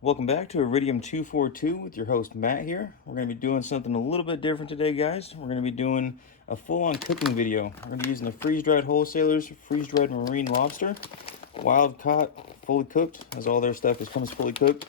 Welcome back to Iridium 242 with your host Matt here. We're going to be doing something a little bit different today, guys. We're going to be doing a full-on cooking video. We're going to be using the freeze-dried wholesalers, freeze-dried marine lobster, wild caught, fully cooked, as all their stuff comes fully cooked.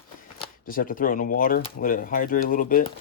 Just have to throw it in the water, let it hydrate a little bit,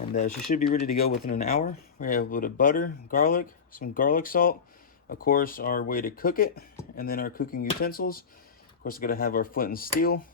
and she should be ready to go within an hour. We have a little bit of butter, garlic, some garlic salt, of course our way to cook it, and then our cooking utensils. Of course, we're going to have our flint and steel,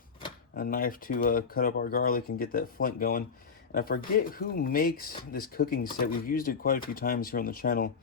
a knife to cut up our garlic and get that flint going. And I forget who makes this cooking set. We've used it quite a few times here on the channel,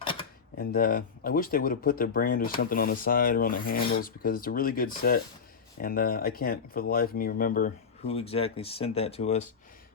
and I wish they would have put their brand or something on the side or on the handles, because it's a really good set, and I can't for the life of me remember who exactly sent that to us.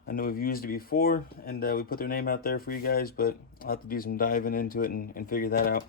I know we've used it before, and we put their name out there for you guys, but I'll have to do some diving into it and figure that out.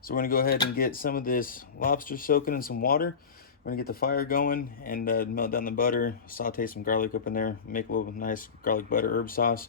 So we're gonna go ahead and get some of this lobster soaking in some water. We're gonna get the fire going and melt down the butter, saute some garlic up in there, make a little nice garlic butter herb sauce,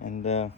and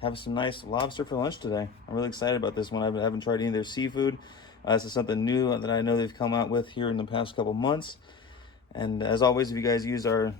have some nice lobster for lunch today. I'm really excited about this one. I haven't tried any of their seafood. This is something new that I know they've come out with here in the past couple months. And as always, if you guys use our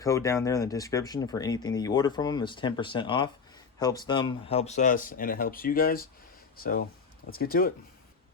code down there in the description for anything that you order from them, it's 10% off. Helps them, helps us, and it helps you guys. So let's get to it.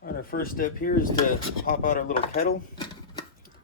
All right, our first step here is to pop out our little kettle.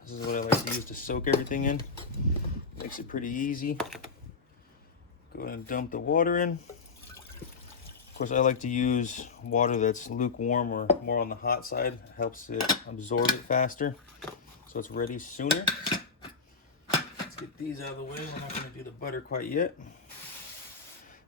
This is what I like to use to soak everything in. Makes it pretty easy. Go ahead and dump the water in. Of course, I like to use water that's lukewarm or more on the hot side. Helps it absorb it faster, so it's ready sooner. Let's get these out of the way. We're not going to do the butter quite yet.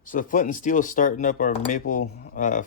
So the flint and steel is starting up our maple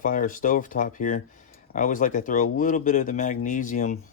fire stove top here. I always like to throw a little bit of the magnesium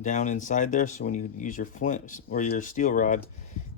down inside there, so when you use your flint or your steel rod,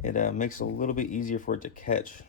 it makes it a little bit easier for it to catch.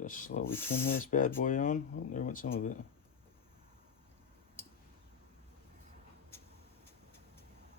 Just slowly turn this bad boy on. Oh, there went some of it.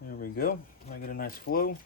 There we go. I get a nice flow.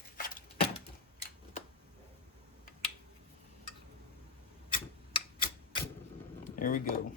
There we go.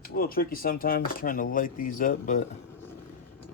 It's a little tricky sometimes trying to light these up, but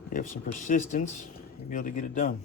if you have some persistence, you'll be able to get it done.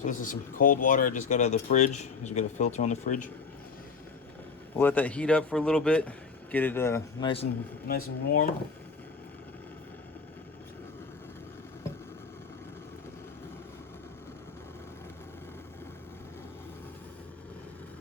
So this is some cold water I just got out of the fridge. We've got a filter on the fridge. We'll let that heat up for a little bit, get it nice and warm.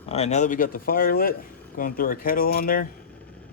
All right, now that we got the fire lit, going through our kettle on there,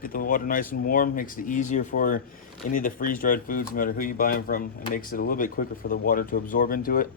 get the water nice and warm. Makes it easier for any of the freeze-dried foods, no matter who you buy them from. It makes it a little bit quicker for the water to absorb into it.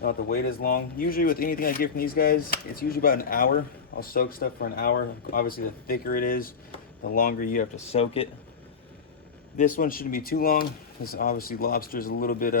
Don't have to wait as long. Usually with anything I get from these guys, it's usually about an hour. I'll soak stuff for an hour. Obviously, the thicker it is, the longer you have to soak it. This one shouldn't be too long, because obviously lobster is a little bit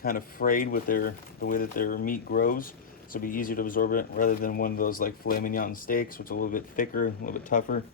kind of frayed with the way that their meat grows. So it'll be easier to absorb it rather than one of those like filet mignon steaks, which is a little bit thicker, a little bit tougher.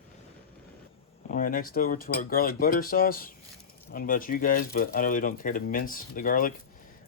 All right, next over to our garlic butter sauce. I don't know about you guys, but I really don't care to mince the garlic.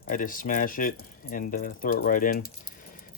I just smash it and throw it right in.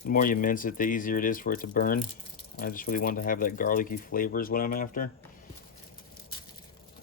The more you mince it, the easier it is for it to burn. I just really want to have that garlicky flavor is what I'm after.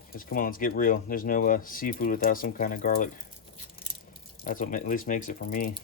Because come on, let's get real. There's no seafood without some kind of garlic. That's what at least makes it for me.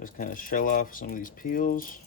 Just kind of shell off some of these peels.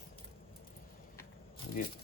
We'll get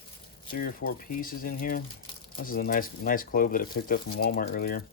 3 or 4 pieces in here. This is a nice clove that I picked up from Walmart earlier.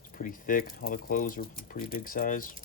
It's pretty thick. All the cloves are pretty big size.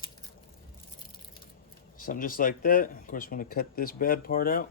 Something just like that. Of course, I'm going to cut this bad part out.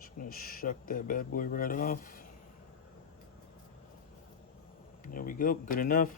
Just going to shuck that bad boy right off. There we go. Good enough.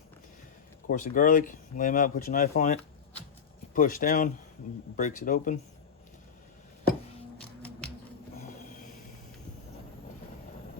Of course, the garlic, lay them out, put your knife on it, push down, breaks it open.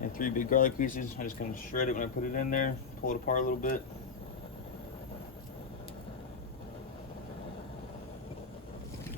And 3 big garlic pieces. I just kind of shred it when I put it in there, pull it apart a little bit.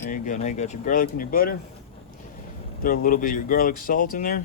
There you go. Now you got your garlic and your butter. Throw a little bit of your garlic salt in there.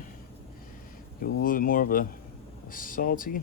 Get a little bit more of a salty.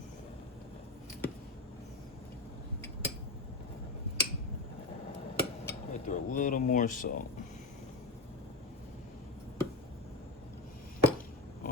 Throw a little more salt.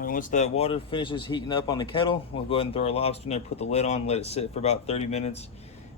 All right, once that water finishes heating up on the kettle, we'll go ahead and throw our lobster in there, put the lid on, let it sit for about 30 minutes,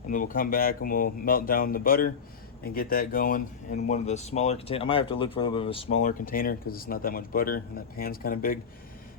and then we'll come back and we'll melt down the butter and get that going in one of the smaller containers. I might have to look for a little bit of a smaller container because it's not that much butter and that pan's kind of big.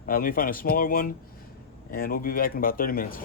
Let me find a smaller one, and we'll be back in about 30 minutes.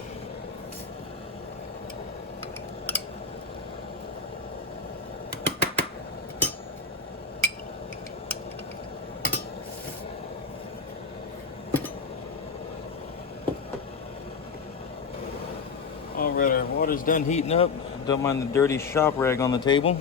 All right, our water's done heating up. Don't mind the dirty shop rag on the table.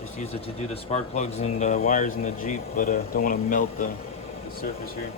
Just use it to do the spark plugs and wires in the Jeep, but don't want to melt the surface here.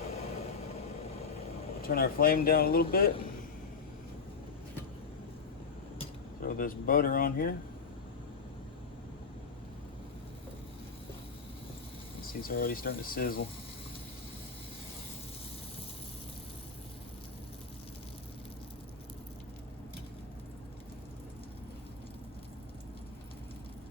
Turn our flame down a little bit. Throw this butter on here. See, it's already starting to sizzle.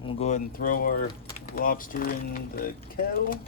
We'll go ahead and throw our lobster in the kettle.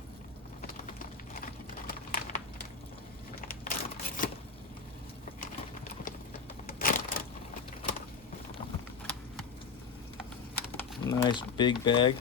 Nice big bag.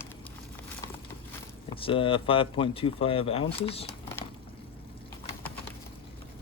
It's 5.25 ounces.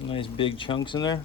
Nice big chunks in there.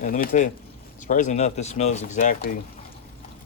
And let me tell you, surprisingly enough, this smells exactly.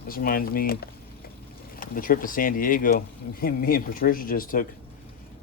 This reminds me of the trip to San Diego. Me and Patricia just took.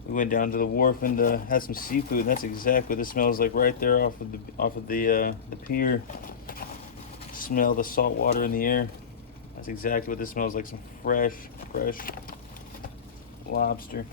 We went down to the wharf and had some seafood. And that's exactly what this smells like right there off of the pier. Smell the salt water in the air. That's exactly what this smells like. Some fresh lobster.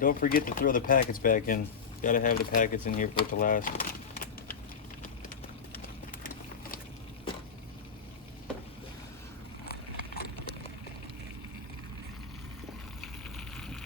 Don't forget to throw the packets back in. Gotta have the packets in here for it to last.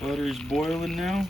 Butter's boiling now.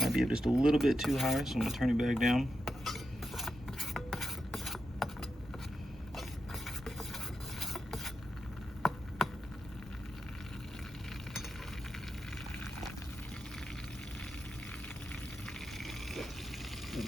Might be just a little bit too high, so I'm gonna turn it back down.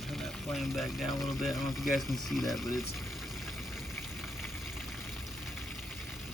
Turn that flame back down a little bit. I don't know if you guys can see that, but it's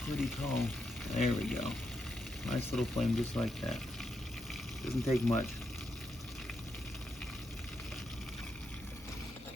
pretty tall. There we go. Nice little flame just like that. Doesn't take much.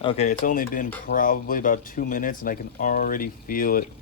Okay, it's only been probably about 2 minutes and I can already feel it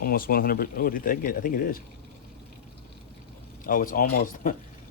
almost 100%. Oh, did that get? I think it is. Oh, it's almost,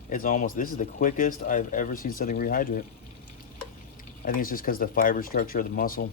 it's almost, this is the quickest I've ever seen something rehydrate. I think it's just because the fiber structure of the muscle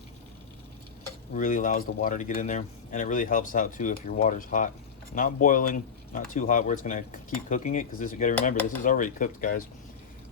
really allows the water to get in there, and it really helps out too if your water's hot. Not boiling, not too hot where it's gonna keep cooking it, because you gotta remember, this is already cooked, guys.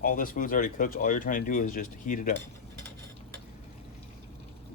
All this food's already cooked. All you're trying to do is just heat it up.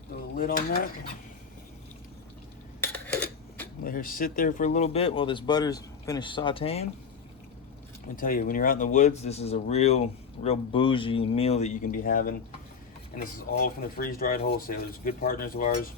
Put a lid on that. Let her sit there for a little bit while this butter's finished sauteing. I tell you, when you're out in the woods, this is a real bougie meal that you can be having. And this is all from the freeze-dried wholesalers, good partners of ours.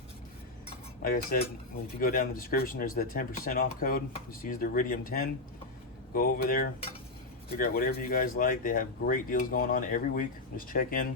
Like I said, if you go down the description, there's the 10% off code. Just use the Iridium 10. Go over there, figure out whatever you guys like. They have great deals going on every week. Just check in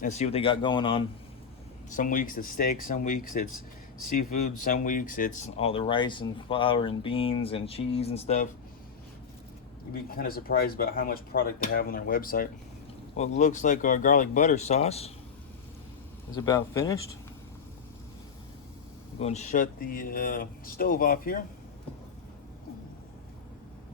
and see what they got going on. Some weeks it's steak, some weeks it's seafood, some weeks it's all the rice and flour and beans and cheese and stuff. You'd be kind of surprised about how much product they have on their website. Well, it looks like our garlic butter sauce is about finished. I'm going to shut the stove off here.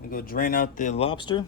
I'm going to go drain out the lobster.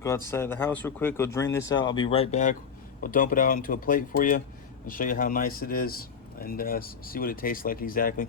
Go outside of the house real quick, go drain this out. I'll be right back. We'll dump it out into a plate for you and show you how nice it is and see what it tastes like exactly.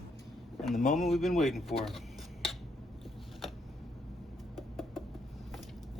And the moment we've been waiting for.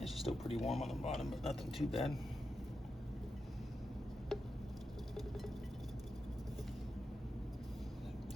It's still pretty warm on the bottom, but nothing too bad.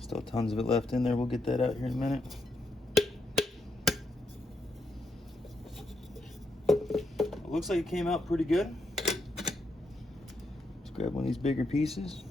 Still tons of it left in there. We'll get that out here in a minute. It looks like it came out pretty good. Let's grab one of these bigger pieces.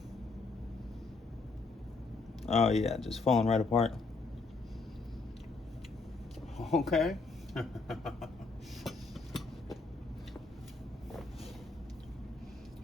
Oh yeah, just falling right apart. Okay. Got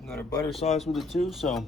our butter sauce with it too, so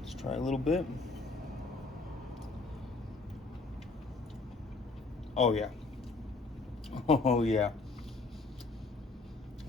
let's try a little bit. Oh yeah. Oh yeah.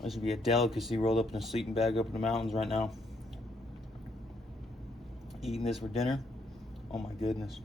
This would be a delicacy rolled up in a sleeping bag up in the mountains right now. Eating this for dinner. Oh my goodness.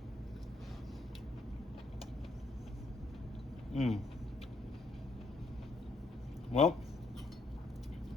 Well,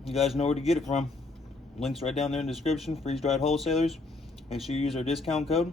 you guys know where to get it from. Links right down there in the description. Freeze-dried wholesalers. Make sure you use our discount code.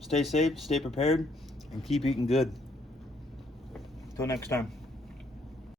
Stay safe, stay prepared, and keep eating good. Until next time.